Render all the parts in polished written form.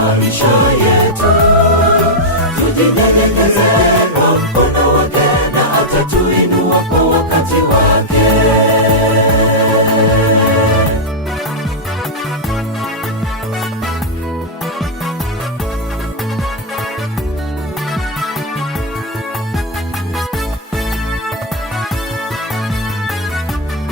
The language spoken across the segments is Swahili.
maisha yetu. Tujinyenyekeze kwa mkono wake na atatuinua kwa wakati wake.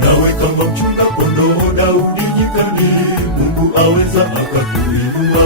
Nawe kama mchunga kondoo Daudi nyikani, Mungu aweza akakuinua.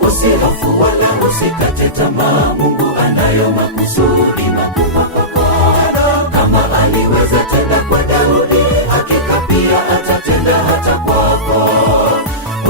Usihofu wala usikate tamaa, Mungu anayo makusudi makubwa kwako. Kama aliweza tenda kwa Daudi, hakika pia atatenda hata kwako.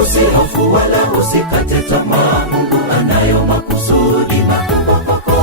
Usihofu wala usikate tamaa, Mungu anayo makusudi makubwa kwako.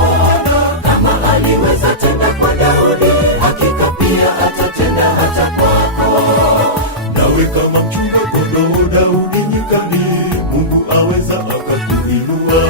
Kama aliweza tenda kwa Daudi, hakika pia atatenda hata kwako. Nawe kama mchunga kondoo Daudi nyikani, Mungu aweza akakuinua.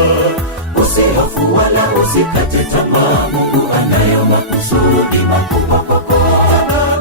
Usihofu wala usikate tamaa, Mungu anayo makusudi makubwa kwako.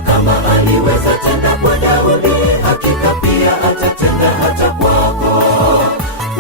Kama aliweza tenda kwa Daudi, hakika pia atatenda hata kwako.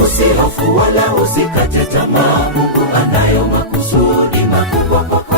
Usihofu wala usikate tamaa, Mungu anayo makusudi makubwa kwako.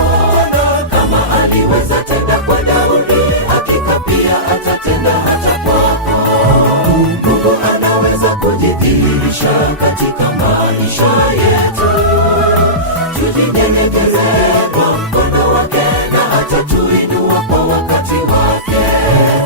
Kama aliweza tenda kwa Daudi, hakika pia atatenda hata kwako. Mungu anaweza kujidhihirisha katika maisha yetu. Tujinyenyekeze kwa mkono wake na atatuinua kwa wakati wake.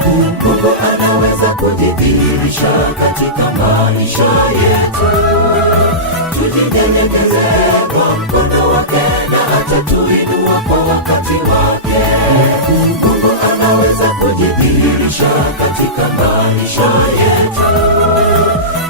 Mungu anaweza kujidhihirisha katika maisha yetu. Tujinyenyekeze kwa mkono wake na atatuinua kwa wakati wake. Mungu anaweza kujidhihirisha katika maisha yetu.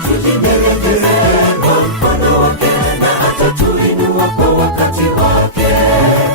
Tujinyenyekeze kwa mkono wake na atatuinua kwa wakati wake.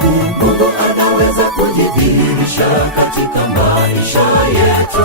Mungu anaweza kujidhihirisha katika maisha yetu.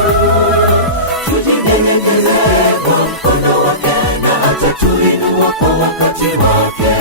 Tujinyenyekeze kwa mkono wake na atatuinua kwa wakati wake.